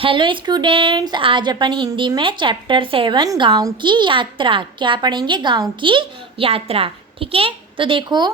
Hello students, आज अपन हिंदी में chapter 7 गांव की यात्रा क्या पढ़ेंगे। गांव की यात्रा। ठीक है, तो देखो,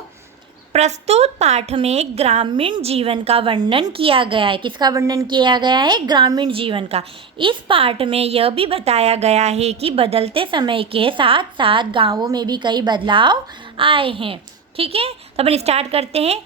प्रस्तुत पाठ में ग्रामीण जीवन का वर्णन किया गया है। किसका वर्णन किया गया है? ग्रामीण जीवन का। इस पाठ में यह भी बताया गया है कि बदलते समय के साथ साथ गांवों में भी कई बदलाव आए हैं। ठीक है, तो अपन स्टार्ट करते हैं।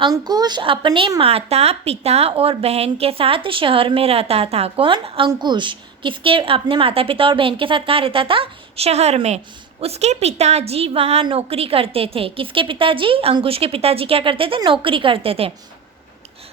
अंकुश अपने माता पिता और बहन के साथ शहर में रहता था। कौन? अंकुश। किसके? अपने माता पिता और बहन के साथ कहाँ रहता था? शहर में। उसके पिताजी वहाँ नौकरी करते थे। किसके पिताजी? अंकुश के पिताजी क्या करते थे? नौकरी करते थे।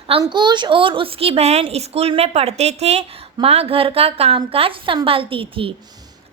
अंकुश और उसकी बहन स्कूल में पढ़ते थे। माँ घर का कामकाज संभालती थी।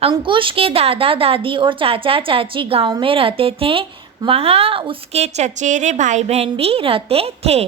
अंकुश के दादा दादी और चाचा चाची गांव में रहते थे। वहाँ उसके चचेरे भाई बहन भी रहते थे।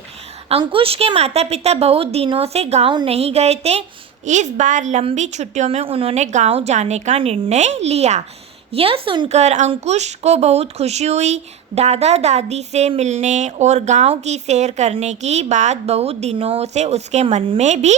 अंकुश के माता पिता बहुत दिनों से गांव नहीं गए थे। इस बार लंबी छुट्टियों में उन्होंने गांव जाने का निर्णय लिया। यह सुनकर अंकुश को बहुत खुशी हुई। दादा दादी से मिलने और गांव की सैर करने की बात बहुत दिनों से उसके मन में भी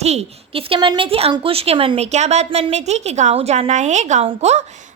थी। किसके मन में थी? अंकुश के मन में। क्या बात मन में थी? कि गांव जाना है, गांव को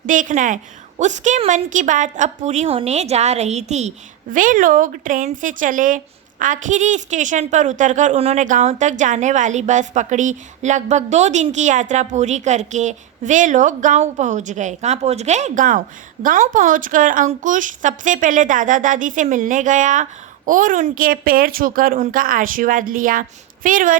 देखना है। उसके मन की बात अब पूरी होने जा रही थी। वे लोग ट्रेन से चले। आखिरी स्टेशन पर उतरकर उन्होंने गांव तक जाने वाली बस पकड़ी। लगभग 2 दिन की यात्रा पूरी करके वे लोग गांव पहुंच गए। कहाँ पहुंच गए? गांव। गांव पहुंचकर अंकुश सबसे पहले दादा दादी से मिलने गया और उनके पैर छूकर उनका आशीर्वाद लिया। फिर वह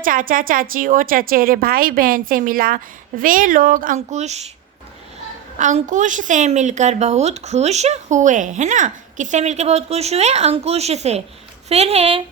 चाचा चाची और चचेरे भाई बहन से मिला। वे लोग अंकुश से मिलकर बहुत खुश हुए, है ना। किससे मिलकर बहुत खुश हुए? अंकुश से। फिर है,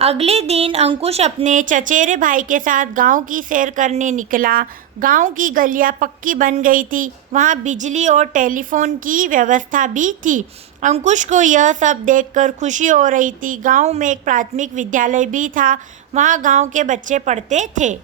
अगले दिन अंकुश अपने चचेरे भाई के साथ गांव की सैर करने निकला। गांव की गलियां पक्की बन गई थी। वहां बिजली और टेलीफोन की व्यवस्था भी थी। अंकुश को यह सब देखकर खुशी हो रही थी। गांव में एक प्राथमिक विद्यालय भी था। वहां गांव के बच्चे पढ़ते थे।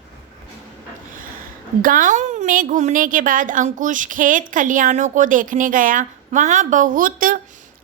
गांव में घूमने के बाद अंकुश खेत खलिहानों को देखने गया। वहां बहुत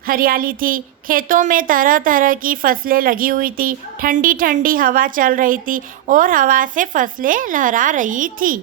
हरियाली थी। खेतों में तरह तरह की फसलें लगी हुई थी। ठंडी ठंडी हवा चल रही थी और हवा से फसलें लहरा रही थी।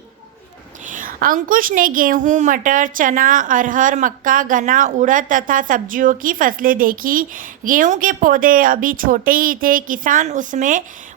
अंकुश ने गेहूं, मटर, चना, अरहर, मक्का, गन्ना, उड़द तथा सब्जियों की फसलें देखी। गेहूं के पौधे अभी छोटे ही थे। किसान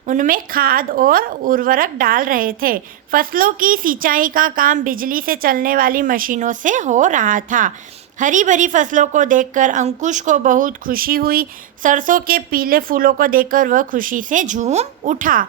उनमें खाद और उर्वरक डाल रहे थे। फसलों की सिंचाई का काम बिजली से चलने वाली मशीनों से हो रहा था। हरी भरी फसलों को देखकर अंकुश को बहुत खुशी हुई। सरसों के पीले फूलों को देखकर वह खुशी से झूम उठा।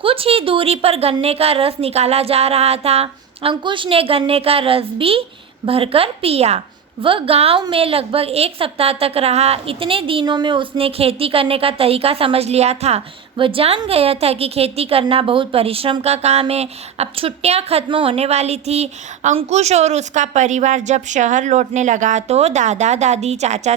कुछ ही दूरी पर गन्ने का रस निकाला जा रहा था। अंकुश ने गन्ने का रस भी भरकर पिया। वह गांव में लगभग 1 सप्ताह तक रहा। इतने दिनों में उसने खेती करने का तरीका समझ लिया था। वह जान गया था कि खेती करना बहुत परिश्रम का काम है। अब छुट्टियां खत्म होने वाली थी। अंकुश और उसका परिवार जब शहर लौटने लगा तो दादा दादी, चाचा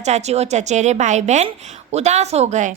चाची और चचेरे भाई बहन उदास हो गए।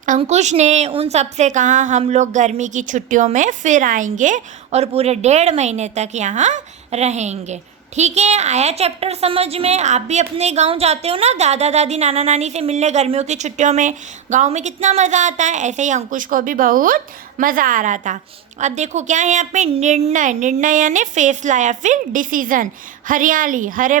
अंकुश ने उन सब से कहा, हम लोग गर्मी की छुट्टियों में फिर आएंगे और पूरे 1.5 महीने तक यहाँ रहेंगे। ठीक है, आया चैप्टर समझ में? आप भी अपने गांव जाते हो ना, दादा दादी नाना नानी से मिलने गर्मियों की छुट्टियों में। गांव में कितना मज़ा आता है। ऐसे ही अंकुश को भी बहुत मज़ा आ रहा था। अब देखो क्या है यहाँ पे? निर्णय। निर्णय यानी फैसला या फिर डिसीजन। हरियाली, हरे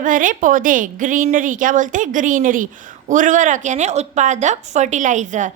भरे पौधे, ग्रीनरी। क्या बोलते हैं? ग्रीनरी। उर्वरक यानी उत्पादक, फर्टिलाइज़र।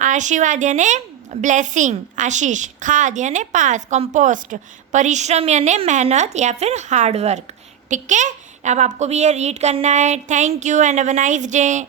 आशीर्वाद यानी ब्लेसिंग, आशीष। खाद यानी पास, कंपोस्ट। परिश्रम यानी मेहनत या फिर हार्ड वर्क। ठीक है, अब आपको भी ये रीड करना है। Thank you and have a nice day.